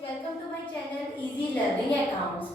Welcome to my channel easy learning accounts.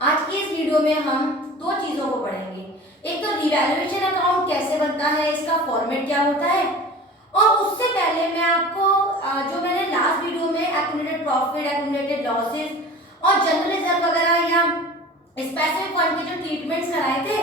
आज की इस वीडियो में हम दो चीजों को पढ़ेंगे। एक तो रिवैल्यूएशन अकाउंट कैसे बनता है, इसका फॉर्मेट क्या होता है, और उससे पहले मैं आपको जो मैंने लास्ट वीडियो में एक्यूमुलेटेड प्रॉफिट, एक्यूमुलेटेड लॉसेस और जनरल रिजर्व वगैरह या स्पेसिफिक फंड के जो ट्रीटमेंट्स कराए थे,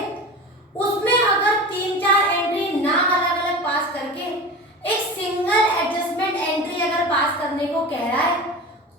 उसमें अगर 3-4 एंट्री ना अलग अलग पास करके एक सिंगल एडजस्टमेंट एंट्री अगर पास करने को कह रहा है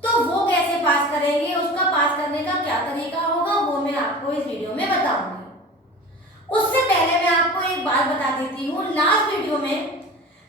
तो वो कैसे पास करेंगे, उसका पास करने का क्या तरीका होगा, वो मैं आपको इस वीडियो में बताऊंगी। उससे पहले मैं आपको एक बात बता देती हूँ। लास्ट वीडियो में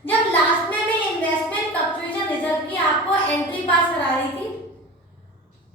जब लास्ट में मैं इन्वेस्टमेंट फ्लक्चुएशन रिजर्व की आपको एंट्री पास करा रही थी,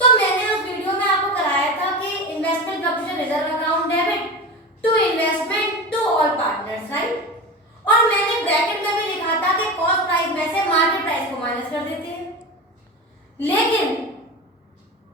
तो मैंने उस वीडियो में आपको कराया था कि investment fluctuation reserve account debit to investment to all partners, right. और मैंने ब्रैकेट में भी लिखा था कि कॉस्ट प्राइस में से मार्केट प्राइस को माइनस कर देते हैं। लेकिन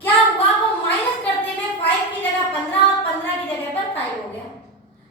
क्या हुआ, वो माइनस करते में 5 की जगह 15 और 15 की जगह पर 5 हो गया।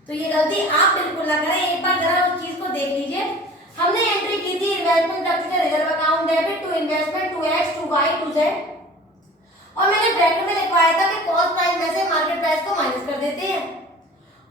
तो ये गलती आप बिल्कुल ना करें। एक बार जरा उस चीज को देख लीजिए। हमने एंट्री की थी investment fluctuation reserve account debit to investment to X to Y to Z, और मैंने ब्रैकेट में लिखवाया था कि कॉस्ट प्राइस में से मार्केट प्राइस को माइनस कर देते हैं।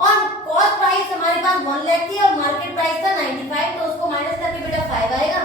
और कॉस्ट प्राइस हमारे पास 1 लाख थी और मार्केट प्राइस था 95, तो उसको माइनस करके बेटा 5 आएगा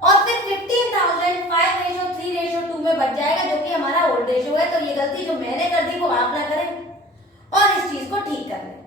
और फिर 15,000 5:3:2 में बच जाएगा, जो कि हमारा ओल्ड रेशियो है। तो ये गलती जो मैंने कर दी वो आप ना करें और इस चीज को ठीक कर लें।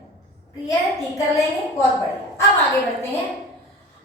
क्लियर है? ठीक कर लेंगे, बहुत बढ़िया। अब आगे बढ़ते हैं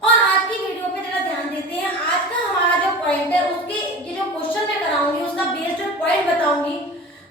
और आज की वीडियो पे जरा ध्यान देते हैं। आज का हमारा जो पॉइंट है, उसके ये जो क्वेश्चन मैं कराऊंगी उसका बेस्ड जो पॉइंट बताऊंगी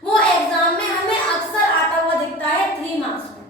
वो एग्जाम में हमें अक्सर आता हुआ दिखता है 3 मार्क्स में,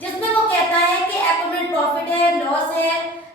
जिसमें वो कहता है कि एक्यूमुलेटेड प्रॉफिट है, लॉस है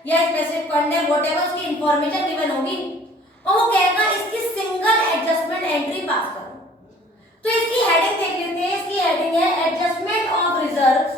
या स्पेसिफिक फंड है, व्हाटएवर उसकी इंफॉर्मेशन गिवन होगी, और वो कहेगा इसकी सिंगल एडजस्टमेंट एंट्री पास करो। तो इसकी हेडिंग देख लेते हैं। इसकी हेडिंग है adjustment of reserves,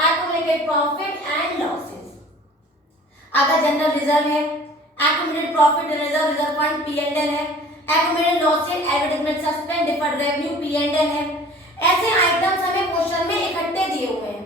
accumulated profit and losses. अगर जनरल रिजर्व है, accumulated profit reserve fund P&L है, accumulated losses advertisement suspend deferred revenue P&L है। ऐसे आइटम्स हमें क्वेश्चन में इकट्ठे दिए हुए हैं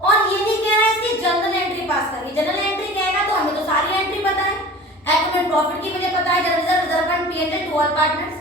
और ये नहीं कह रहा है इसकी जनरल एंट्री पास करिए। जनरल एंट्री कहेगा तो हमें तो सारी एंट्री पता है। एक्यूमुलेटेड प्रॉफिट की मुझे पता है, general reserve fund P&L to all partners,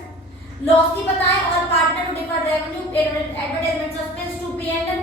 loss की पता है all partner to deferred revenue advertisement suspense to P&L,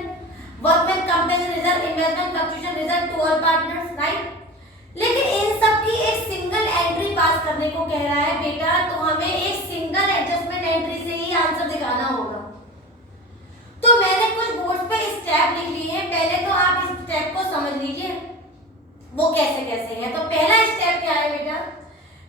workman compensation reserve investment fluctuation reserve to all partners, right. लेकिन इन सब की एक सिंगल एंट्री पास करने को कह रहा है बेटा, तो हमें एक सिंगल एडजस्टमेंट एंट्री से ही आंसर दिखाना होगा। तो मैंने कुछ बोर्ड पे स्टेप लिख लिए हैं। पहले तो आप इस स्टेप को समझ लीजिए वो कैसे कैसे है। तो पहला स्टेप क्या है बेटा,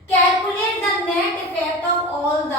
calculate the net effect of all the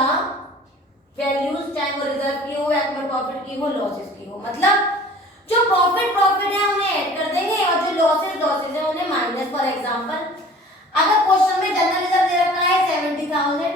values, चाहे वो रिजर्व की हो, एक्यूमुलेटेड प्रॉफिट की हो, लॉसेस की हो। मतलब जो प्रॉफिट है उन्हें ऐड कर देंगे और जो लॉसेस है उन्हें माइनस। फॉर एग्जांपल, अगर क्वेश्चन में जनरल रिजर्व दे रखा है 70,000,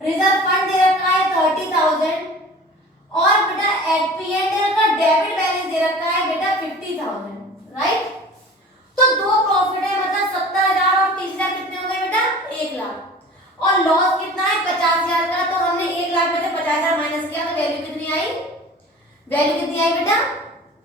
रिजर्व फंड दे रखा है 30,000 और बेटा P&L का डेबिट बैलेंस दे रखा है बेटा 50,000, राइट। तो दो प्रॉफिट है, मतलब 70,000 और 30,000 कितने हो गए बेटा, 1 लाख। और लॉस कितना है 50,000 का, तो हमने 1 लाख में से 50,000 माइनस किया तो वैल्यू कितनी आई, बेटा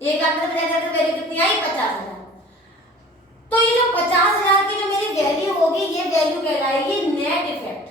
1 लाख में से 50,000 की वैल्यू कितनी आई, 50,000। तो ये जो 50,000 की जो मेरी वैल्यू होगी, ये वैल्यू कहलाएगी नेट इफेक्ट।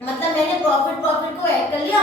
मतलब मैंने प्रॉफिट को ऐड कर लिया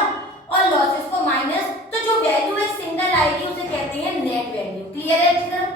और लॉसेस को माइनस, तो जो वैल्यू है सिंगल आएगी उसे कहते हैं नेट वैल्यू। क्लियर है अच्छी तरह?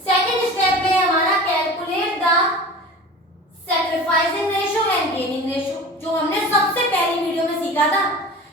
सेकंड स्टेप में हमारा calculate the sacrificing ratio and gaining ratio, जो हमने सबसे पहली वीडियो में सीखा था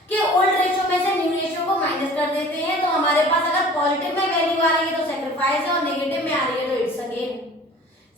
कि ओल्ड रेशियो में से न्यू रेशियो को माइनस कर देते हैं। तो हमारे पास अगर पॉजिटिव में वैल्यू आ रही है तो सैक्रिफाइस है और नेगेटिव में आ रही है तो it's a gain.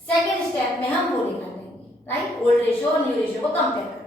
Second step में हम वो निकाल लेंगे, राइट, ओल्ड रेशियो और न्यू रेशियो को कंपेयर करके।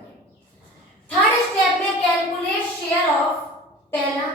थर्ड स्टेप में कैलकुलेट शेयर ऑफ, पहला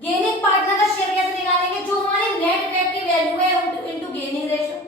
गेनिंग पार्टनर का शेयर कैसे निकालेंगे, जो हमारी नेट इफेक्ट की वैल्यू है इनटू गेनिंग रेशियो,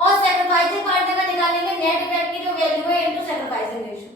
और सैक्रिफाइसिंग पार्टनर का निकालेंगे नेट इफेक्ट की जो वैल्यू है इनटू सैक्रिफाइसिंग रेशियो।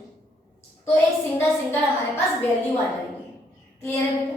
तो एक सिंगल हमारे पास वैल्यू आ जाएगी। क्लियर है बेटा?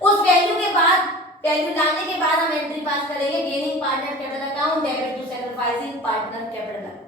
उस वैल्यू के बाद, वैल्यू लाने के बाद हम एंट्री पास करेंगे gaining partner capital account debit to sacrificing partner capital account.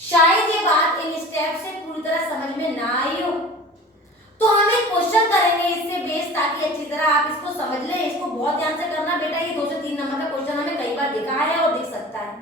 शायद ये बात इन स्टेप से पूरी तरह समझ में ना आई हो, तो हम एक क्वेश्चन करेंगे इससे बेस, ताकि अच्छी तरह आप इसको समझ लें। इसको बहुत ध्यान से करना बेटा, ये 2 से 3 नंबर का क्वेश्चन हमें कई बार दिखा है और दिख सकता है।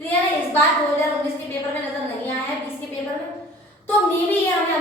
क्लियर है? इस बार 2019 के पेपर में नजर नहीं आया है, 20 के पेपर में, तो मे भी ये हमें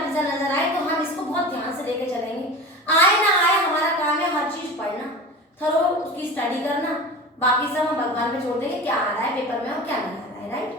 स्टडी करना, बाकी सब हम भगवान पे छोड़ देंगे क्या आ रहा है पेपर में और क्या नहीं आ रहा है, राइट।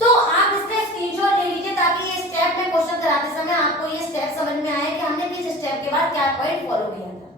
तो आप इसका स्क्रीनशॉट ले लीजिए ताकि ये स्टेप में क्वेश्चन कराते समय आपको ये स्टेप समझ में आए कि हमने किस स्टेप के बाद क्या पॉइंट फॉलो किया था।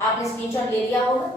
आपने स्क्रीनशॉट ले लिया होगा।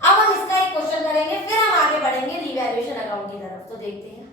अब हम इसका एक क्वेश्चन करेंगे, फिर हम आगे बढ़ेंगे रिवैल्यूएशन अकाउंट की तरफ। तो देखते हैं,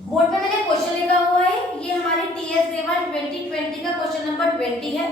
बोर्ड पे मैंने क्वेश्चन लिखा हुआ है, ये हमारी टीएस ग्रेड 2020 का क्वेश्चन नंबर 20 है।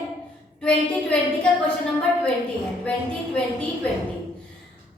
2020 का क्वेश्चन नंबर 20 है, 2020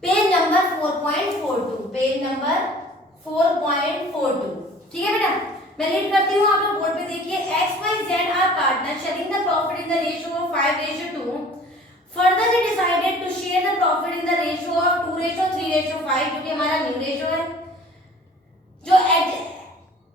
पेज नंबर 4.42, पेज नंबर 4.42। ठीक है बेटा, मैं रीड करती हूँ, आप लोग बोर्ड पे देखिए। XYZ are partner sharing the profit in the ratio of 5:2। Further they decided to share the profit in the ratio of 2:3:5, जो कि हमारा न्यू रेशियो है। जो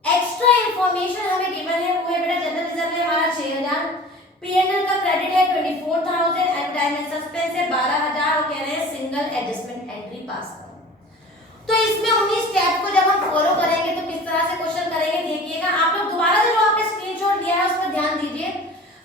एक्स्ट्रा इंफॉर्मेशन हमें गिवन है वो है बेटा जनरल रिजर्व है हमारा 6000, पीएनएल का क्रेडिट है 24,000, एडवर्टाइजमेंट सस्पेंस है 12,000 और कह रहे हैं सिंगल एडजस्टमेंट एंट्री पास करो। तो इसमें 19 स्टेप को जब हम फॉलो करेंगे तो किस तरह से क्वेश्चन करेंगे देखिएगा। आप लोग दोबारा से जो आपने स्क्रीनशॉट लिया है उस पर ध्यान दीजिए।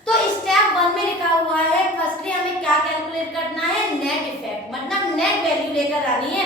तो स्टेप 1 में लिखा हुआ है, फर्स्टली हमें क्या कैलकुलेट करना है, नेट इफेक्ट, मतलब नेट वैल्यू लेकर आनी है।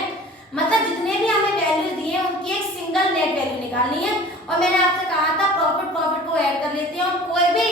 मतलब जितने भी हमें वैल्यूज दिए उनकी एक सिंगल नेट वैल्यू निकालनी है। और मैंने आपसे कहा था प्रॉफिट को ऐड कर लेते हैं और कोई भी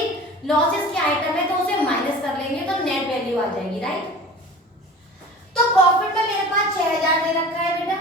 लॉसेस के आइटम है तो उसे माइनस कर लेंगे तो नेट वैल्यू आ जाएगी, राइट। तो प्रॉफिट में मेरे पास 6000 दे रखा है बेटा।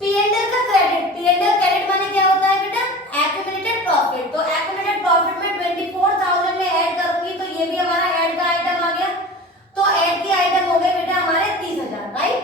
पीएनएल का क्रेडिट, पीएनएल क्रेडिट माने क्या होता है बेटा, एक्यूमुलेटेड प्रॉफिट। तो एक्यूमुलेटेड प्रॉफिट में 24,000 में ऐड करूंगी तो ये भी हमारा ऐड का आइटम आ गया। तो ऐड के आइटम हो गए बेटा हमारे 30,000, राइट।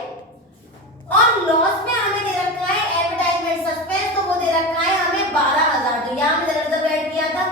और लॉस में हमें दे रखा है एडवर्टाइजमेंट सस्पेंस, तो वो दे रखा है हमें 12,000। तो यहाँ हमने रिजर्व ऐड किया था,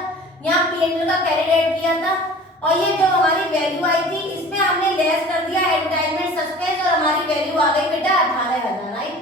यहाँ पीएनएल का क्रेडिट ऐड किया था और ये जो हमारी वैल्यू आई थी इसमें हमने लेस कर दिया एडवर्टाइजमेंट सस्पेंस और हमारी वैल्यू आ गई बेटा 18,000, राइट।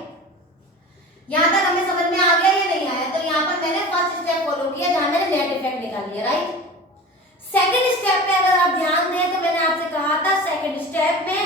यहाँ तक हमें समझ में आ गया या नहीं आया। तो यहाँ पर मैंने फर्स्ट स्टेप फॉलो किया जहाँ मैंने नेट इफेक्ट निकाल लिया, राइट। सेकंड स्टेप में अगर आप ध्यान दें तो मैंने आपसे कहा था सेकंड स्टेप में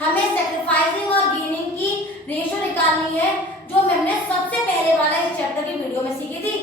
हमें सैक्रिफाइसिंग और गेनिंग की रेशियो निकालनी है, जो हमने सबसे पहले वाला इस चैप्टर की वीडियो में सीखी थी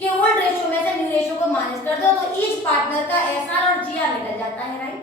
कि ओल्ड रेशियो में से न्यू रेशियो को माइनस कर दो तो ईच पार्टनर का एसआर और जीआर निकल जाता है, राइट।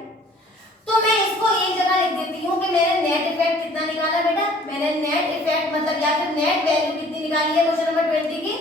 तो मैं इसको एक जगह लिख देती हूँ कि मैंने नेट इफेक्ट कितना निकाला बेटा, मैंने नेट इफेक्ट मतलब या फिर नेट वैल्यू कितनी निकाली है क्वेश्चन नंबर 20 की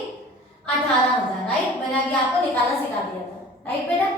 18,000, राइट। मैंने अभी आपको निकालना सिखा दिया था, राइट बेटा।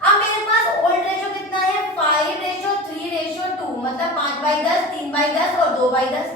अब मेरे पास ओल्ड रेशियो कितना है 5:3:2, मतलब 5/10, 3/10 और 2/10।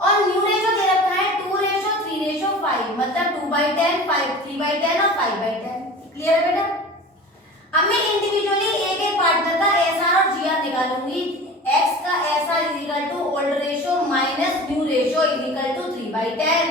और न्यू रेशियो दे रखा है 2:3:5, मतलब 2/10, 3/10 और 5/10। क्लियर है बेटा। अब मैं इंडिविजुअली एक एक पार्टनर का एसआर और जीआर निकालूंगी। एक्स का SR equal to old ratio minus new ratio equal to 3/10।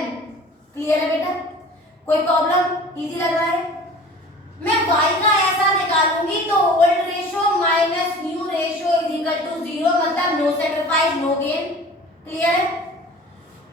Clear है बेटा, कोई प्रॉब्लम, इजी लग रहा है। मैं वाई का एसआर निकालूंगी तो old ratio minus new ratio equal to 0, मतलब no sacrifice no gain. Clear है।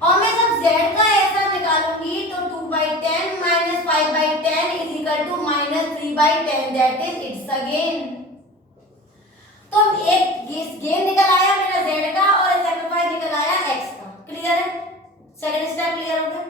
और मैं जब z का एसआर निकालूंगी तो 2/10 minus 5/10 is equal to minus 3/10, that is it's again. तो एक गेन निकल आया मेरा z का और सैक्रिफाइस निकल आया x का। क्लियर है, सेकंड स्टेप क्लियर हो गया।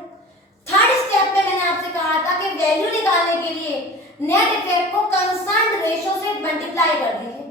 थर्ड स्टेप में मैंने आपसे कहा था कि वैल्यू निकालने के लिए नेट इफेक्ट को कंसर्न्ड रेशियो से मल्टीप्लाई कर दीजिए।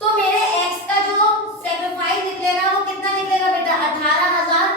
तो मेरे x का जो सैक्रिफाइस निकलेगा वो कितना निकलेगा बेटा 18,000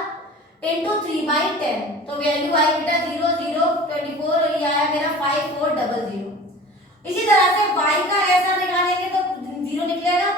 into 3/10। तो वैल्यू आई बेटा 0 0 24, ये आया मेरा 5400। इसी तरह से y का ऐसा निकालेंगे तो 0 निकलेगा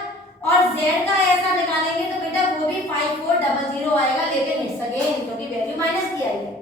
और z का ऐसा निकालेंगे तो बेटा वो भी 5400 आएगा, लेकिन इट्स अगेन क्योंकि वैल्यू माइनस की आई है।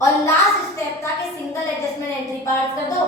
और लास्ट स्टेप था कि सिंगल एडजस्टमेंट एंट्री पार्ट्स कर दो,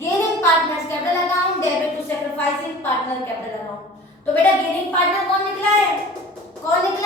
gaining partners capital account, debit to sacrificing partner capital account. तो बेटा गेनिंग पार्टनर कौन निकला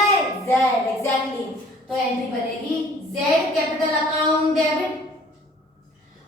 है, z, एग्जैक्टली। तो एंट्री बनेगी z कैपिटल अकाउंट डेबिट।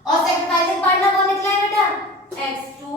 और सैक्रिफाइसिंग पार्टनर कौन निकला है बेटा x to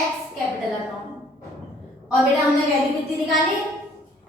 x capital account. और बेटा हमने वैल्यू कितनी निकाली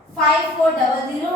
5400,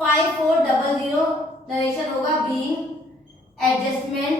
5400 नरेशन होगा बीइंग एडजस्टमेंट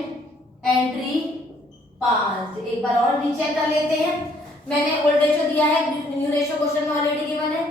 एंट्री पास। एक बार और रीचेक कर लेते हैं। मैंने ओल्ड रेशियो दिया है, न्यू रेशियो क्वेश्चन में ऑलरेडी गिवन है,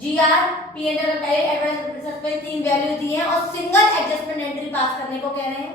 जीआर पीएनएल का एडवर्टाइजमेंट सस्पेंस 3 वैल्यू दी हैं और सिंगल एडजस्टमेंट एंट्री पास करने को कह रहे हैं।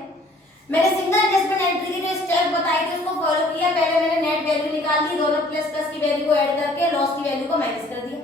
मैंने सिंगल एडजस्टमेंट एंट्री की जो स्टेप बताई थी उसको फॉलो किया। पहले मैंने नेट वैल्यू निकाल ली, दोनों प्लस प्लस की वैल्यू को ऐड करके लॉस की वैल्यू को माइनस कर दिया।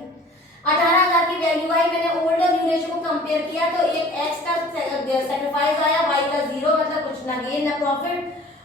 18,000 की वैल्यू आई, मैंने ओल्ड और न्यू रेशियो को कंपेयर किया तो एक x का सैक्रिफाइस आया, y का 0 मतलब कुछ ना गेन ना प्रॉफिट,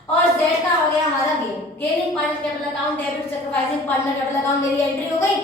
और z का हो गया हमारा gain. Gaining partner capital account, debit sacrificing partner capital account मेरी एंट्री हो गई।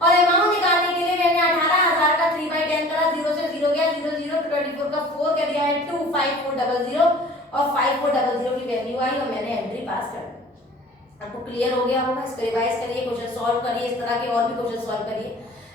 और अमाउंट निकालने के लिए मैंने 18,000 का 3/10 करा, 0 से 0 गया, 0 0 to 24 का 4 कर दिया है 25400 और 5400 की वैल्यू आई और मैंने एंट्री पास कर दी। आपको क्लियर हो गया होगा। इसको रिवाइज करिए, क्वेश्चन सॉल्व करिए, इस तरह के और भी क्वेश्चन सॉल्व करिए।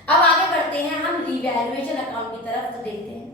अब आगे बढ़ते हैं हम रिवैल्यूएशन अकाउंट की तरफ। तो देखते हैं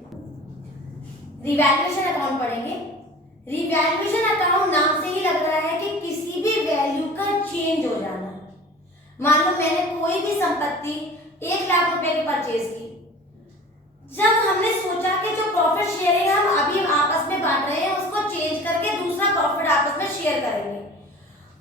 रिवैल्यूएशन अकाउंट पढ़ेंगे। रिवैल्यूएशन अकाउंट नाम से ही लग रहा है कि किसी भी वैल्यू का चेंज हो जाना। मान लो मैंने कोई भी संपत्ति 1 लाख रुपए की परचेज की, जब हमने सोचा कि जो प्रॉफिट शेयरिंग हम अभी आपस में बांट रहे हैं उसको चेंज करके दूसरा प्रॉफिट आपस में शेयर करेंगे,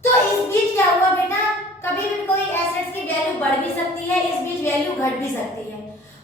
तो इस बीच क्या हुआ बेटा, कभी भी कोई एसेट्स की वैल्यू बढ़ भी सकती है, इस बीच वैल्यू घट भी सकती है।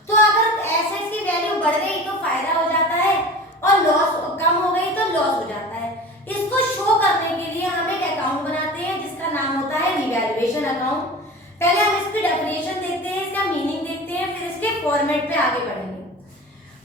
तो अगर एसेट्स की वैल्यू बढ़ गई तो फायदा हो जाता है और लॉस कम हो गई तो लॉस हो जाता है। इसको शो करने के लिए हम एक अकाउंट बनाते हैं जिसका नाम होता है रिवैल्यूएशन अकाउंट। पहले हम इसकी डेफिनेशन देखते हैं, इसका मीनिंग देखते हैं, फिर इसके फॉर्मेट पे आगे बढ़ेंगे।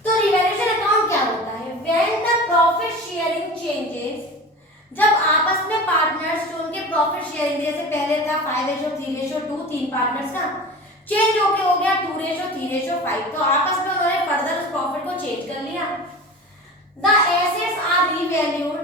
तो रिवैल्यूएशन अकाउंट क्या होता है? When the profit sharing changes, जब आपस में पार्टनर्स जो उनके प्रॉफिट शेयरिंग जैसे पहले था 5:3:2 तीन पार्टनर्स का, चेंज होके हो गया 2:3:5, तो आपस में उन्होंने फर्दर उस प्रॉफिट को चेंज कर लिया। द एसेट्स आर रीवैल्यूड,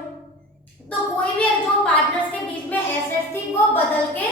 तो कोई भी जो पार्टनर्स के बीच में एसेट्स थी वो बदल के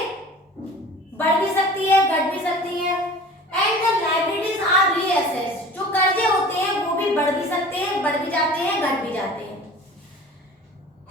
बढ़ भी सकती है, घट भी सकती है। And the liabilities are reassessed, जो कर्जे होते हैं वो भी बढ़ भी सकते हैं, बढ़ भी जाते हैं, घट भी जाते हैं।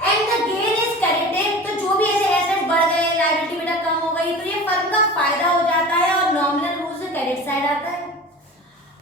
And the gain is credited, तो जो भी ऐसे एसेट्स बढ़ गए, लायबिलिटी बेटा कम हो गई, तो ये फर्म का फायदा हो जाता है और नॉमिनल रूल से क्रेडिट साइड आता है।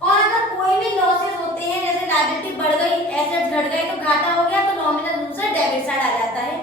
और अगर कोई भी लॉसेस होते हैं, जैसे लायबिलिटी बढ़ गई, एसेट्स घट गए तो घाटा हो गया, तो नॉमिनल रूल से डेबिट साइड आ जाता है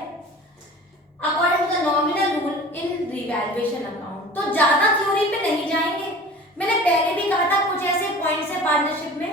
according to the nominal rule in revaluation account. तो ज्यादा थ्योरी पे नहीं जाएंगे, मैंने पहले भी कहा था कुछ ऐसे पॉइंट्स है पार्टनरशिप में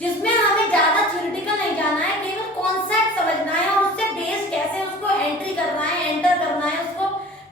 जिसमें हमें ज्यादा थ्योरेटिकल नहीं जाना है, केवल कॉन्सेप्ट समझना है और उससे बेस कैसे उसको एंट्री करना है, एंटर करना है, उसको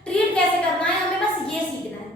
ट्रीट कैसे करना है, हमें बस ये सीखना है।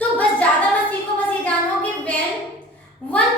तो बस ज्यादा मत सीखो, बस ये जानो कि when one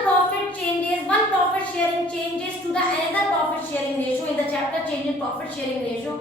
profit sharing changes to the another profit sharing ratio in the chapter change in profit sharing ratio,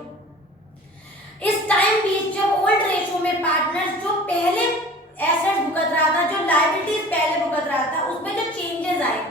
इस टाइम बीच जब ओल्ड रेशियो में पार्टनर्स जो पहले एसेट्स भुगत रहा था, जो लायबिलिटीज पहले भुगत रहा था, उसमें जो चेंजेस आए,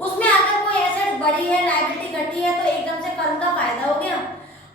उसमें अगर कोई एसेट्स बढ़ी है, लायबिलिटी घटी है, तो एकदम से फर्म का फायदा हो गया,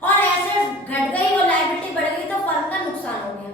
और एसेट्स घट गई और लायबिलिटी बढ़ गई तो फर्म का नुकसान हो गया।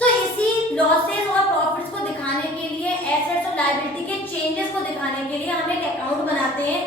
तो इसी लॉसेस और प्रॉफिट्स को दिखाने के लिए, एसेट्स और लायबिलिटी के चेंजेस को दिखाने के लिए हम एक अकाउंट बनाते हैं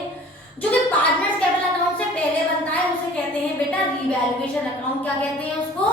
जो कि पार्टनर्स कैपिटल अकाउंट से पहले बनता है, उसे कहते हैं बेटा रिवैल्यूएशन अकाउंट। क्या कहते हैं उसको?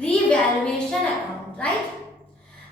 Revaluation account, right.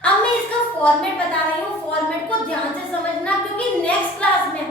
अब मैं इसका फॉर्मेट बता रही हूँ, फॉर्मेट को ध्यान से समझना क्योंकि नेक्स्ट क्लास में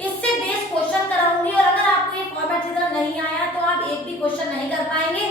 इससे बेस्ड क्वेश्चन कराऊंगी, और अगर आपको ये फॉर्मेट की तरह नहीं आया तो आप एक भी क्वेश्चन नहीं कर पाएंगे।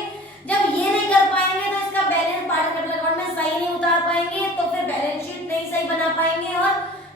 जब ये नहीं कर पाएंगे तो इसका बैलेंस पार्टनर कैपिटल अकाउंट में सही नहीं उतार पाएंगे, तो फिर बैलेंस शीट नहीं सही बना पाएंगे और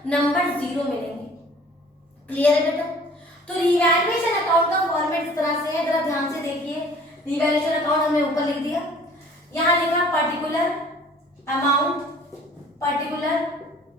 नंबर 0 मिलेंगे। क्लियर है बेटा? तो रिवैल्यूएशन अकाउंट का फॉर्मेट इस तरह से है, जरा ध्यान से देखिए। रिवैल्यूएशन अकाउंट हमने ऊपर लिख दिया, यहाँ लिखा पर्टिकुलर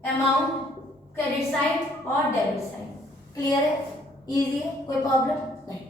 अमाउंट क्रेडिट साइड और डेबिट साइड। क्लियर है? इजी है, कोई प्रॉब्लम नहीं।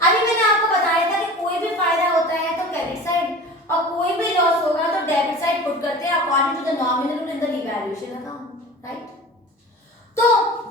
अभी मैंने आपको बताया था कि कोई भी फायदा होता है तो क्रेडिट साइड, और कोई भी लॉस होगा तो डेबिट साइड पुट करते हैं according to the nominal rule in the revaluation account, right. तो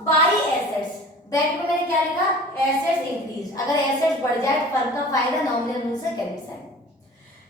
बाई एसेट्स, ब्रैकेट में मैंने क्या लिखा? एसेट्स इंक्रीज, अगर एसेट्स बढ़ जाए फर्म का फायदा नॉमिनल रूल से credit side.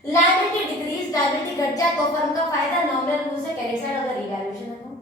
Liability decrease, liability घट जाए तो फर्म का फायदा नॉमिनल रूल से credit side of the revaluation account.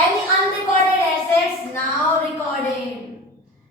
Any unrecorded assets now recorded,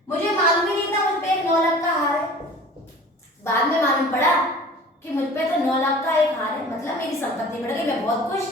मुझे मालूम ही नहीं था मुझ पे एक 9 लाख का हार है, बाद में मालूम पड़ा कि मुझ पे तो 9 लाख का एक हार है, मतलब मेरी संपत्ति बढ़ गई, मैं बहुत खुश,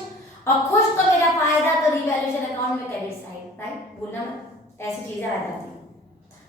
और खुश तो मेरा फायदा तो रिवैल्यूएशन अकाउंट में क्रेडिट साइड, राइट। भूलना मत, ऐसी चीजें आ जाती है,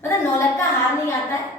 मतलब 9 लाख का हार नहीं आता है,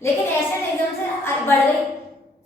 लेकिन एसेट एकदम से बढ़ गई,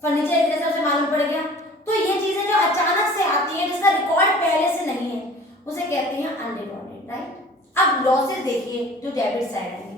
फर्नीचर एकदम से मालूम पड़ गया, तो ये चीजें जो अचानक से आती है जिसका रिकॉर्ड पहले से नहीं है उसे कहते हैं अनरिकॉर्डेड, राइट। अब लॉसेस देखिए जो डेबिट साइड है,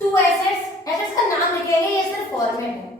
2 एसेट्स का नाम लिखेंगे, ये सिर्फ फॉर्मेट है।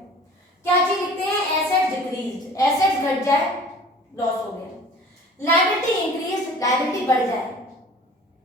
क्या चीज लिखते हैं, एसेट्स डिक्रीज्ड, एसेट्स घट जाए लॉस हो गया, लायबिलिटी इंक्रीज, लायबिलिटी बढ़ जाए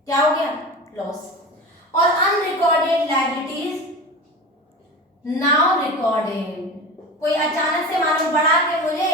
क्या हो गया, लॉस, और अनरिकॉर्डेड लायबिलिटीज नाउ रिकॉर्डेड। कोई अचानक से मालूम पड़ा कि मुझे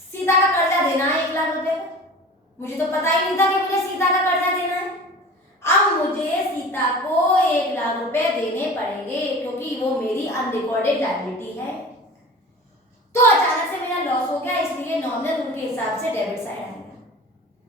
सीता का कर्जा देना है 1 लाख रुपए, मुझे तो पता ही नहीं था कि मुझे सीता का कर्जा देना है। अब मुझे सीता को 1 लाख रुपए देने पड़ेंगे क्योंकि वो मेरी अनरिकॉर्डेड लायबिलिटी है। तो अचानक से मेरा लॉस हो गया, इसलिए नॉमिनल रूल के हिसाब से डेबिट साइड आएगा।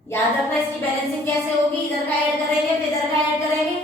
याद रखना इसकी बैलेंसिंग कैसे होगी, इधर का ऐड करेंगे फिर इधर का ऐड करेंगे।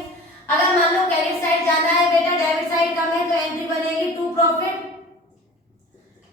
अगर मान लो क्रेडिट साइड ज्यादा है बेटा, डेबिट साइड कम है, तो एंट्री बनेगी to profit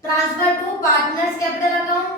transfer to partners capital account.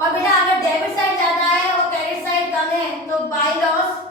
और बेटा अगर डेबिट साइड ज्यादा है और क्रेडिट साइड कम है तो बाय लॉस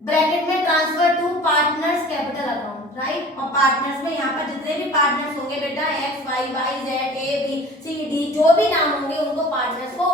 ब्रैकेट में transfer to partners capital account, right. और पार्टनर्स में यहाँ पर जितने भी पार्टनर्स होंगे बेटा X Y Y Z A B C D जो भी नाम होंगे उनको पार्टनर्स को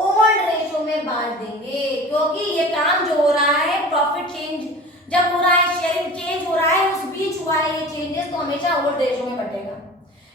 ओल्ड रेशो में बांट देंगे, क्योंकि ये काम जो हो रहा है प्रॉफिट चेंज जब हो रहा है, शेयरिंग चेंज हो रहा है, उस बीच हुआ है ये चेंजेस, तो हमेशा ओल्ड रेशो में बटेगा।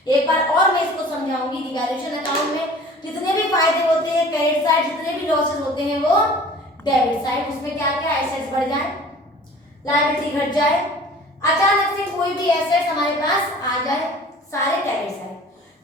एक बार और मैं इसको समझाऊंगी। रिवैल्यूएशन अकाउंट में जितने भी फायदे होते हैं क्रेडिट साइड, जितने भी लॉसेस होते हैं वो डेबिट साइड। उसमें क्या क्या, एसेट्स बढ़ जाए, लायबिलिटी घट जाए, अचानक से कोई भी एसेट्स हमारे पास आ जाए, सारे क्रेडिट साइड,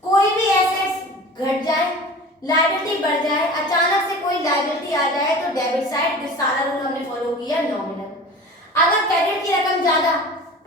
कोई भी एसेट्स घट जाए, लायबिलिटी बढ़ जाए, अचानक से कोई लायबिलिटी आ जाए तो डेबिट साइड। सारा रूल हमने फॉलो किया नॉमिनल। अगर क्रेडिट की रकम ज्यादा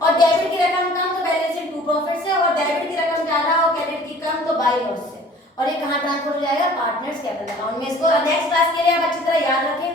और डेबिट की रकम कम तो बैलेंसिंग टू प्रॉफिट से, और डेबिट की रकम ज्यादा और क्रेडिट की कम तो बाय लॉस से। और ये कहां ट्रांसफर हो जाएगा, पार्टनर्स कैपिटल अकाउंट में। इसको नेक्स्ट क्लास के लिए आप अच्छी तरह याद रखें,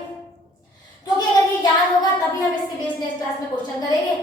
क्योंकि अगर ये याद होगा तभी हम इसके बेस नेक्स्ट क्लास में क्वेश्चन करेंगे।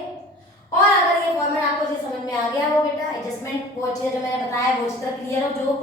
और अगर ये फॉर्मेट आपको जो समझ में आ गया हो बेटा, एडजस्टमेंट वो चीजें जो मैंने बताया वो अच्छी तरह क्लियर हो, जो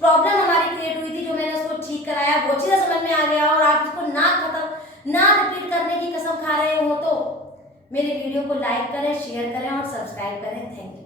प्रॉब्लम हमारी क्रिएट हुई थी जो मैंने उसको ठीक कराया वो चीजें समझ में आ गया, और आप इसको ना रिपीट करने की कसम खा रहे हो तो मेरे वीडियो को लाइक करें, शेयर करें और सब्सक्राइब करें। Thank you.